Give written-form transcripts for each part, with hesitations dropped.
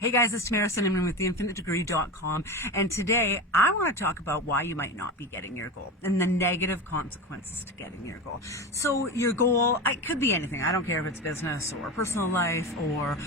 Hey guys, it's Tamara Cinnamon with theinfinitedegree.com, and today I want to talk about why you might not be getting your goal and the negative consequences to getting your goal. So your goal, it could be anything. I don't care if it's business or personal life or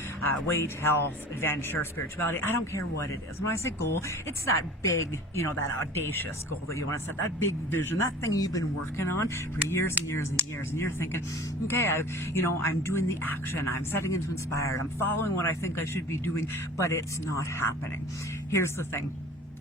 weight, health, adventure, spirituality. I don't care what it is. When I say goal, it's that big, that audacious goal that you want to set, that big vision, that thing you've been working on for years and years and years, and you're thinking, okay, I'm doing the action, I'm setting into inspired, I'm following what I think I should be doing, but it's not happening. Here's the thing.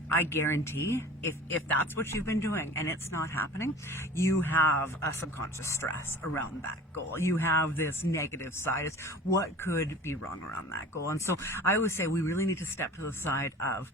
I guarantee if that's what you've been doing and it's not happening, you have a subconscious stress around that goal. You have this negative side. It's what could be wrong around that goal. And so I always say we really need to step to the side of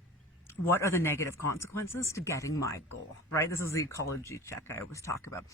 what are the negative consequences to getting my goal, right? This is the ecology check I always talk about.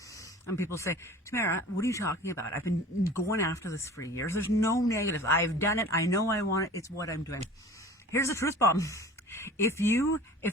And people say, Tamara, what are you talking about? I've been going after this for years. There's no negatives. I've done it. I know I want it. It's what I'm doing. Here's the truth bomb. If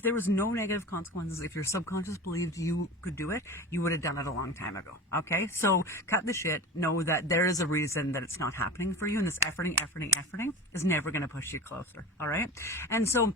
there was no negative consequences, if your subconscious believed you could do it, you would have done it a long time ago. Okay? So cut the shit. Know that there is a reason that it's not happening for you. And this efforting is never going to push you closer. All right? And so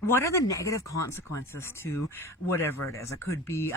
what are the negative consequences to whatever it is? It could be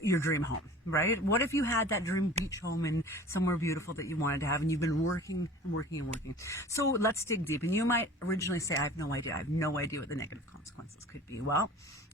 your dream home, right? What if you had that dream beach home in somewhere beautiful that you wanted to have, and you've been working and working and working? So let's dig deep. And you might originally say, I have no idea. I have no idea what the negative consequences could be. Well,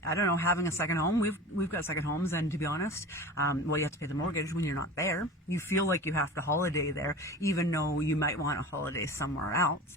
I don't know, having a second home. We've got second homes, and to be honest, you have to pay the mortgage when you're not there. You feel like you have to holiday there, even though you might want a holiday somewhere else.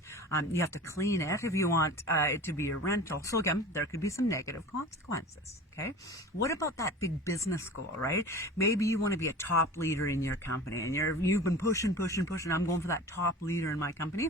You have to clean it if you want it to be a rental. So again, there could be some negative consequences. Okay, what about that big business goal, right? Maybe you want to be a top leader in your company, and you've been pushing. I'm going for that top leader in my company,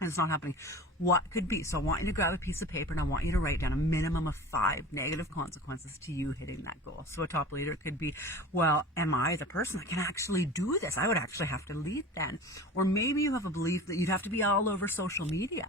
and it's not happening. What could be? So I want you to grab a piece of paper, and I want you to write down a minimum of 5 negative consequences to you hitting that goal. So a top leader could be, well, am I the person that can actually do this? I would actually have to lead then. Or maybe you have a belief that you'd have to be all over social media.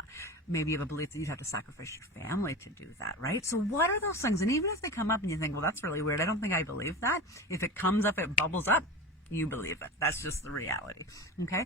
Maybe you have a belief that you'd have to sacrifice your family to do that, right? So what are those things? And even if they come up and you think, well, that's really weird, I don't think I believe that. If it comes up, it bubbles up, you believe it. That's just the reality. Okay.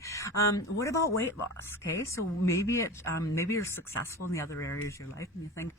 What about weight loss? Okay. So maybe maybe you're successful in the other areas of your life, and you think,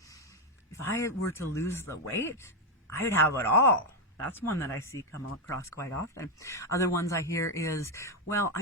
if I were to lose the weight, I'd have it all. That's one that I see come across quite often. Other ones I hear is, well,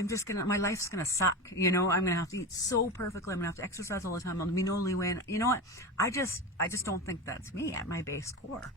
my life's gonna suck. I'm gonna have to eat so perfectly. I'm gonna have to exercise all the time. I'll be no leeway. You know what? I just don't think that's me at my base core.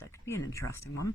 That could be an interesting one.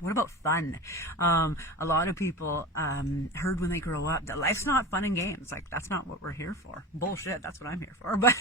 What about fun? A lot of people heard when they grow up that life's not fun and games. Like, that's not what we're here for. Bullshit, that's what I'm here for. But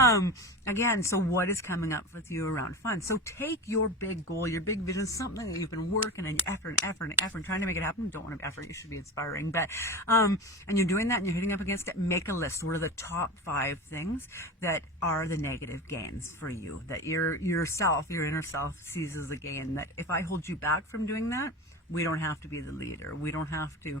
again, so what is coming up with you around fun? So take your big goal, your big vision, something that you've been working and effort, trying to make it happen. Don't want to effort, you should be inspiring. But and you're doing that and you're hitting up against it, make a list. What are the top 5 things that are the negative gains for you, that your inner self sees as a gain, that if I hold you back from doing that, we don't have to be the leader. We don't have to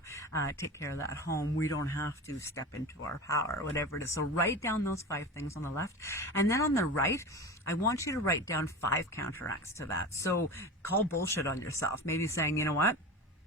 take care of that home. We don't have to step into our power, whatever it is. So write down those 5 things on the left. And then on the right, I want you to write down 5 counteracts to that. So call bullshit on yourself. Maybe saying, you know what?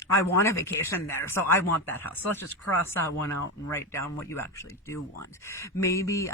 I want a vacation there, so I want that house. So let's just cross that one out and write down what you actually do want. Maybe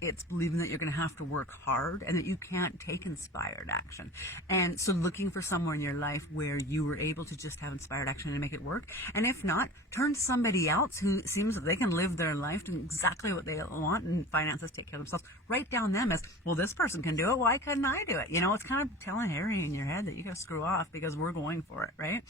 it's believing that you're going to have to work hard and that you can't take inspired action. And so looking for somewhere in your life where you were able to just have inspired action and make it work. And if not, turn to somebody else who seems that they can live their life doing exactly what they want and finances take care of themselves. Write down them as, well, this person can do it. Why couldn't I do it? It's kind of telling Harry in your head that you got to screw off because we're going for it, right?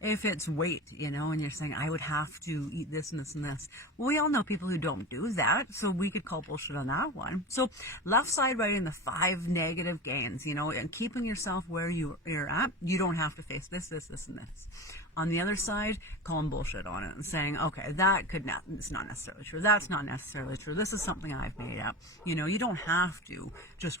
If it's weight, and you're saying, I would have to eat this and this and this. Well, we all know people who don't do that, so we could call bullshit on that one. So left side writing the 5 negative gains, and keeping yourself where you're at. You don't have to face this, and this. On the other side, calling bullshit on it and saying, okay, it's not necessarily true. That's not necessarily true. This is something I've made up. You don't have to just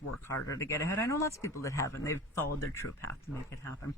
work harder to get ahead. I know lots of people that haven't. They've followed their true path to make it happen.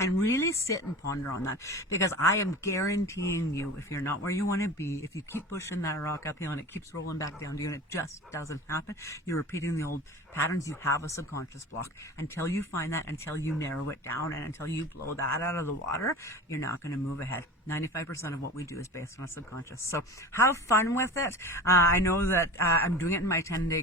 And really sit and ponder on that, because I am guaranteeing you, if you're not where you want to be, if you keep pushing that rock uphill and it keeps rolling back down to you and it just doesn't happen, you're repeating the old patterns. You have a subconscious block. Until you find that, until you narrow it down, and until you blow that out of the water, you're not going to move ahead. 95% of what we do is based on a subconscious. So have fun with it. I know that I'm doing it in my 10-day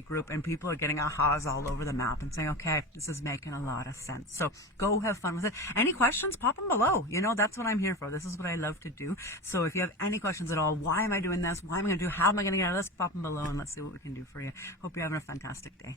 group, and people are getting ahas all over the map and saying, okay, this is making a lot of sense. So go have fun with it. Any questions, pop them below. You know, that's what I'm here for. This is what I love to do. So if you have any questions at all, why am I doing this? Why am I going to do? How am I going to get out of this? Pop them below and let's see what we can do for you. Hope you're having a fantastic day.